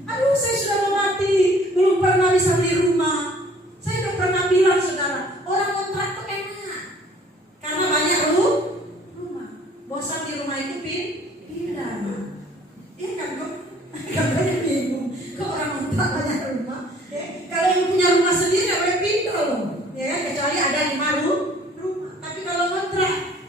Aduh, saya sudah mau mati, belum pernah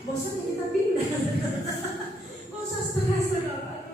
bosan kita pindah. Gak usah stres, saudara.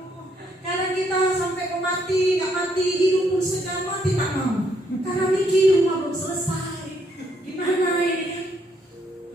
Kadang kita sampai ke mati, gak mati, hidup pun segan, mati tak mau. Karena mikir rumah belum selesai. Gimana ini kan?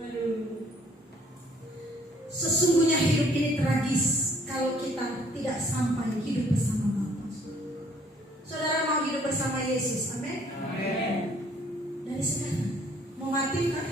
Aduh. Sesungguhnya hidup ini tragis kalau kita tidak sampai hidup bersama Bapa. Saudara mau hidup bersama Yesus, amin? Amin. Dari sekarang mau mati kan?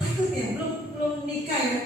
Takut ya, belum nikah ya?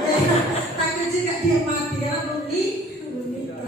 Ya, takut juga dia mati ya, belum nikah.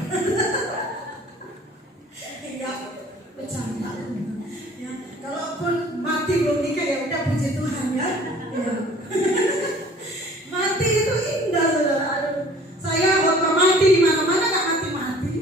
Enggak, bercanda. Ya, kalaupun mati belum nikah ya udah puji Tuhan ya. Ya. Mati itu indah, saudara. Aduh, saya waktu mati di mana-mana nggak mati-mati.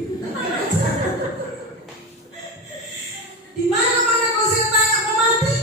Di mana-mana kalau saya tanya mau mati,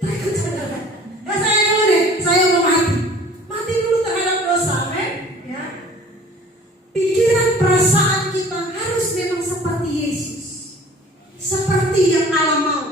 takut saudara. Ya saya dulu deh, saya mau mati. Mati dulu terhadap dosa, kan? Ya. Pikiran perasaan kita harus memang seperti Yesus, seperti yang Allah mau.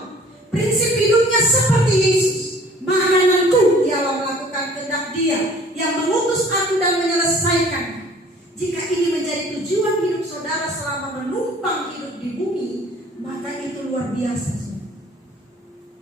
Prinsip hidupnya seperti Yesus. Makananku ialah melakukan kehendak Dia yang mengutus aku dan menyelesaikan. Jika ini menjadi tujuan hidup saudara selama menumpang hidup di bumi, maka itu luar biasa.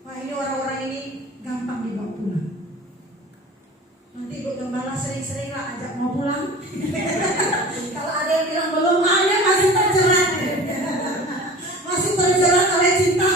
Wah, ini orang-orang ini gampang dibawa pulang. Nanti Ibu Gembala sering-seringlah ajak mau pulang. Kalau ada yang bilang belum, ada masih terjerat. Masih terjerat oleh cinta.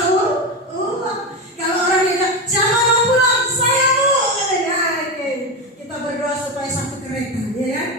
Kalau orang bilang siapa mau pulang, saya mau. Ya, oke. Kita berdoa supaya satu kereta, ya kan?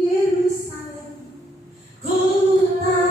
Yerusalem, kota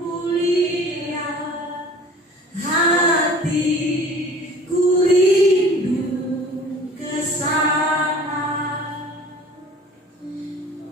mulia, hatiku rindu ke sana.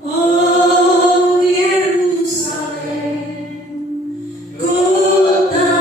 Oh Yerusalem, kota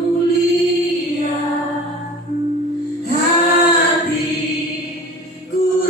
mulia, hatiku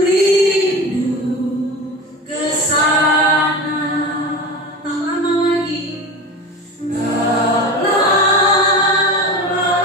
rindu ke sana. Tak lama lagi, tak lama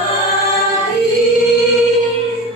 lagi,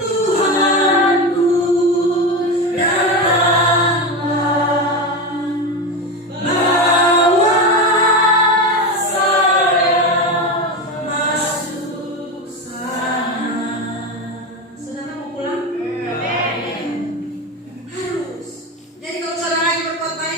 Tuhanku datanglah, bawa saya masuk sana. Saudara mau pulang? Harus. Jadi kalau saudara lagi berkhotbah,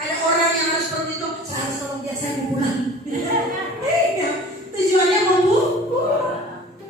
ada orang yang harus perlu itu, saya harus tolong dia, saya mau pulang. Iya. Tujuannya mau pulang.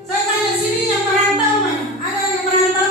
Saya tanya sini yang merantau mana? Ada yang merantau?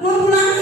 Mau pulang?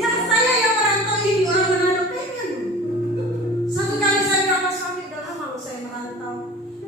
Ya saya yang merantau ini orang Manado pengen. Satu kali saya bilang sama suami, udah lama loh saya merantau.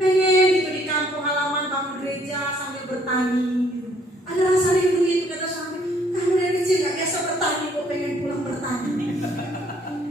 Pengen gitu di kampung halaman bangun gereja sambil bertani. Gitu. Ada rasa rindu itu kata suami. Kamu dari kecil gak biasa bertani, kok pengen pulang bertani.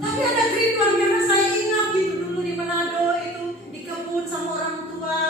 Tapi ada kerinduan karena saya ingat gitu dulu di Manado itu di kebun sama orang tua,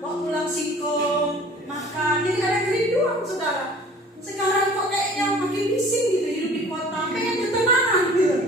mau pulang singkong, makan. Jadi ada kerinduan saudara. Sekarang kok kayaknya makin bising gitu hidup di kota, pengen ketenangan gitu.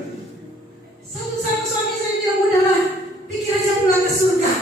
Satu sama suami saya bilang udahlah, pikir aja pulang ke surga.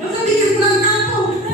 Bukan pikir pulang kampung.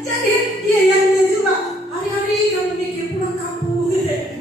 Jadi dia yang dia juga hari-hari kamu mikir pulang kampung.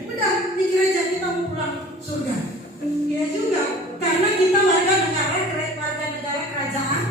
Udah mikir aja kita mau pulang surga. Iya juga, karena kita warga negara kerajaan.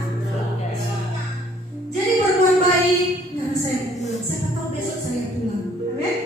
Jadi berbuat baik karena saya mau pulang. Siapa tahu besok saya pulang. Amin.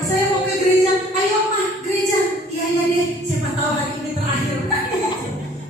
Saya mau ke gereja, ayo mah gereja. Iya deh, siapa tahu hari ini terakhir.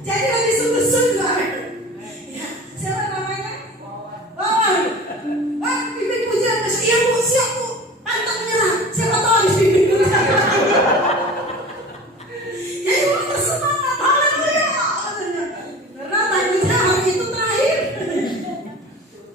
Jadi lagi sungguh-sungguh. Ya, siapa namanya? Wawan. Wah, pimpin pujian. Iya bu, siap bu. Pantang menyerah. Siapa tahu di sini. Ya ibu bersemangat. Haleluya. Karena takutnya hari itu terakhir.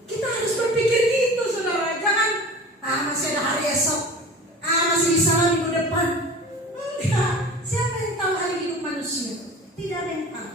Kita harus berpikir gitu saudara. Jangan masih ada hari esok. Masih bisa lah minggu depan. Enggak. Siapa yang tahu hari hidup manusia? Tidak ada yang tahu.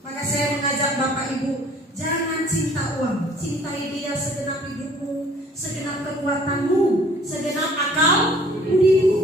Maka saya mengajak Bapak Ibu, jangan cinta uang. Cintai Dia segenap hidupmu, segenap kekuatanmu, segenap akal budimu.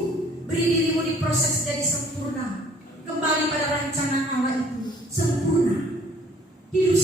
Beri dirimu diproses jadi sempurna. Kembali pada rancangan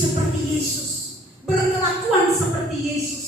seperti Yesus, berkelakuan seperti Yesus,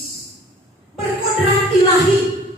berkodrat ilahi.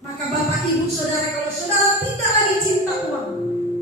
Maka Bapak Ibu Saudara, kalau saudara tidak lagi cinta uang,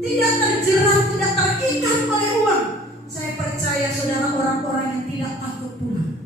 tidak terjerat, tidak terikat oleh uang, saya percaya saudara orang-orang yang tidak takut pulang.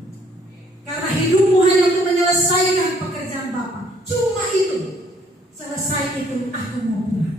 Karena hidupmu hanya untuk menyelesaikan pekerjaan Bapak. Cuma itu. Selesai itu aku mau pulang.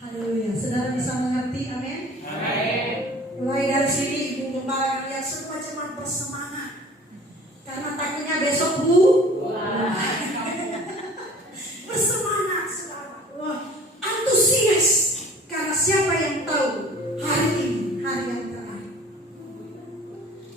Haleluya. Saudara bisa mengerti? Amin. Mulai dari sini Ibu Gembala lihat semua cuma bersemangat. Karena takutnya besok bersemangat saudara. Wah, antusias. Karena siapa yang tahu hari ini hari yang terakhir.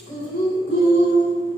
Ku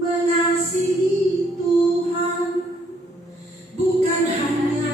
mengasihi Tuhan bukan hanya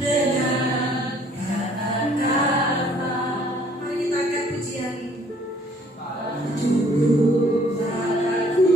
dengan kata-kata. Mari kita angkat pujian ini. Cukup aku,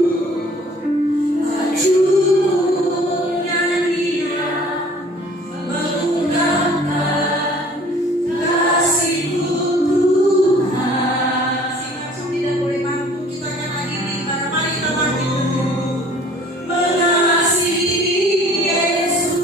cukup nyanyian mengungkapkan kasih-Mu Tuhan. Si langsung tidak boleh mampu, kita akan akhiri. Mari kita bangkit. Mengasihi Yesus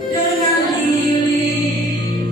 dengan diri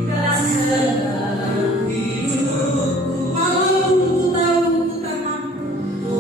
dan segala hidupku. Walaupun ku tahu ku tak mampu,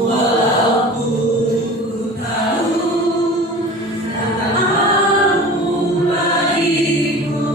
walaupun ku tahu tak mampu bagiku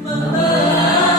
membalas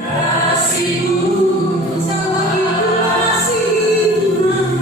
kasih-Mu. Selagi ku mengasihi Tuhan,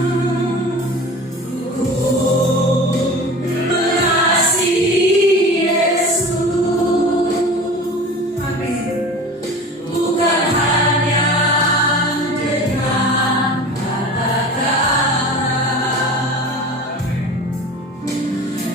mengasihi Yesus. Amin. Bukan hanya dengan kata-kata,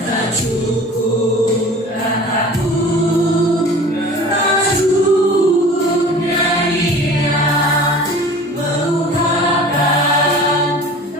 tak cukup kataku, tak cukup nyanyian mengungkapkan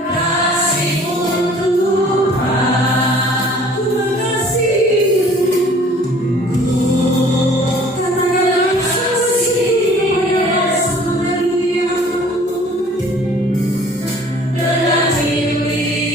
kasih-Mu Tuhan. Ku mengasihi, katakanlah mengasihi Yesus. Haleluya. Dengan diri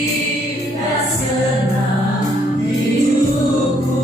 dan segala hidupku.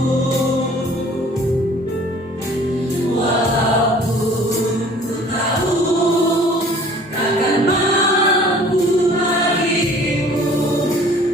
Walaupun ku tahu takkan mampu bagiku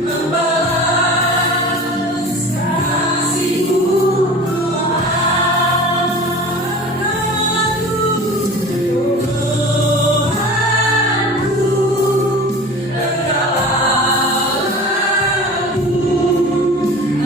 membalas kasih-Mu Tuhan.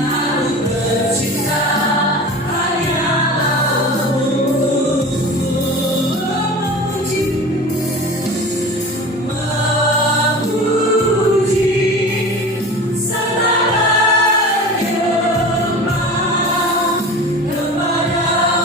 Aku bercinta hanyalah memuji serta menyembah kepada-Mu,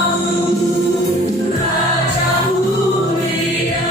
Raja mulia.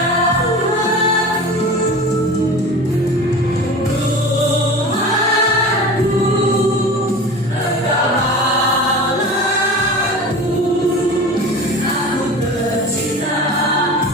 Aku bercinta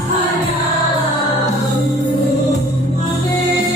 hanyalah-Mu. Amin.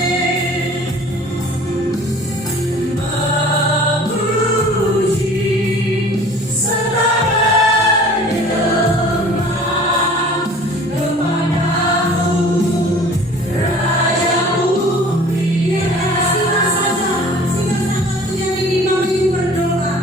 Memuji serta menyembah kepada-Mu, Raja mulia. Singkat saja, singkat pujian ini mari berdoa.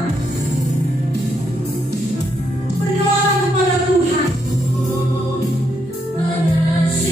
Berdoa kepada Tuhan.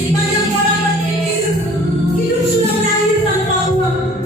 Banyak orang berpikir hidup sudah berakhir tanpa uang,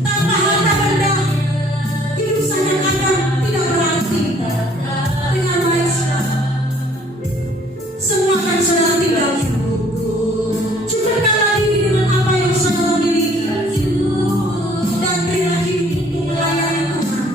tanpa harta benda. Hidup seakan-akan tidak berarti. Dengan baik saudara, semua akan saudara tinggalkan. Cukupkanlah diri dengan apa yang saudara miliki dan berilah hidup untuk melayani Tuhan.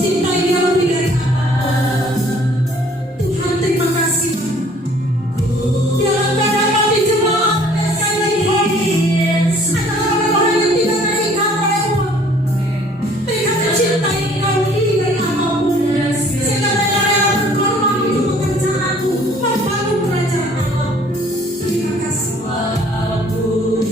Cintai Dia lebih dari apa. Tuhan, terima kasih. Dalam beberapa di jemaat sekali lagi ada orang-orang yang tidak terikat oleh uang, terikat mencintai Engkau lebih dari apapun, sehingga mereka rela berkorban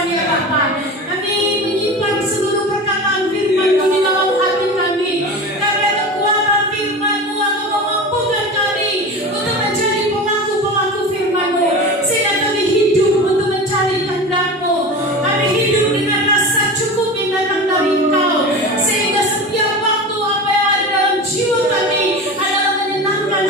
Tuhan ya Bapa. Kami menyimpan seluruh perkataan firman-Mu di dalam hati kami. Kami ada kekuatan firman-Mu, Engkau memampukan kami untuk menjadi pelaku-pelaku firman-Mu. Sehingga kami hidup untuk mencari kehendak-Mu. Kami hidup dengan rasa cukup yang datang dari Engkau. Sehingga setiap waktu apa yang ada dalam jiwa kami adalah menyenangkan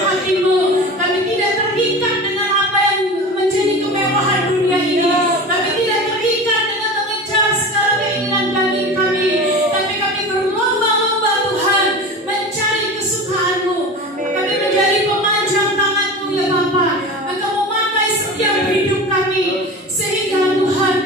hati-Mu. Kami tidak terikat dengan apa yang menjadi kemewahan dunia ini. Kami tidak terikat dengan mengejar segala keinginan daging kami. Tapi kami berlomba-lomba Tuhan mencari kesukaan-Mu. Kami menjadi pemanjang tangan-Mu ya Bapa. Engkau memakai setiap hidup kami. Sehingga Tuhan,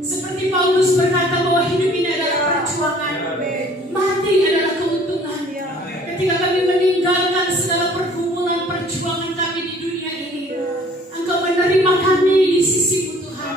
seperti Paulus berkata bahwa hidup ini adalah perjuangan. Mati adalah keuntungan. Ketika kami meninggalkan segala pergumulan perjuangan kami di dunia ini, Engkau menerima kami di sisi-Mu Tuhan.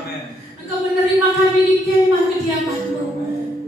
Engkau menerima kami di kemah kediaman-Mu.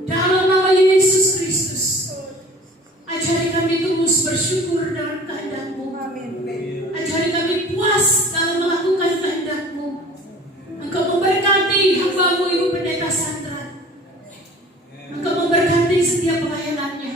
Dalam nama Yesus Kristus, ajari kami terus bersyukur dalam kehendak-Mu. Ajari kami puas dalam melakukan kehendak-Mu. Engkau memberkati hamba-Mu Ibu Pendeta Sandra. Engkau memberkati setiap pelayanannya.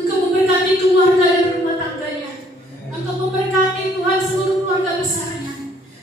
Engkau memberkati keluarga dan rumah tangganya. Engkau memberkati Tuhan seluruh keluarga besarnya.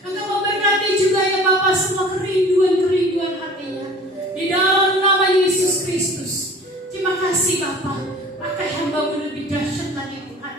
Engkau memberkati juga ya Bapa semua kerinduan-kerinduan hatinya. Di dalam nama Yesus Kristus. Terima kasih Bapa. Pakai hamba-Mu lebih dahsyat lagi Tuhan.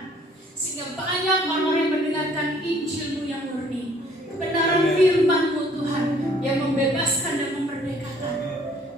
Sehingga banyak orang yang mendengarkan Injil-Mu yang murni. Kebenaran firman-Mu Tuhan yang membebaskan dan memerdekakan.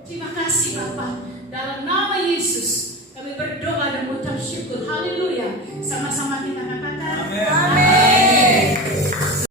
Terima kasih Bapa. Dalam nama Yesus kami berdoa dan mengucap syukur. Haleluya. Sama-sama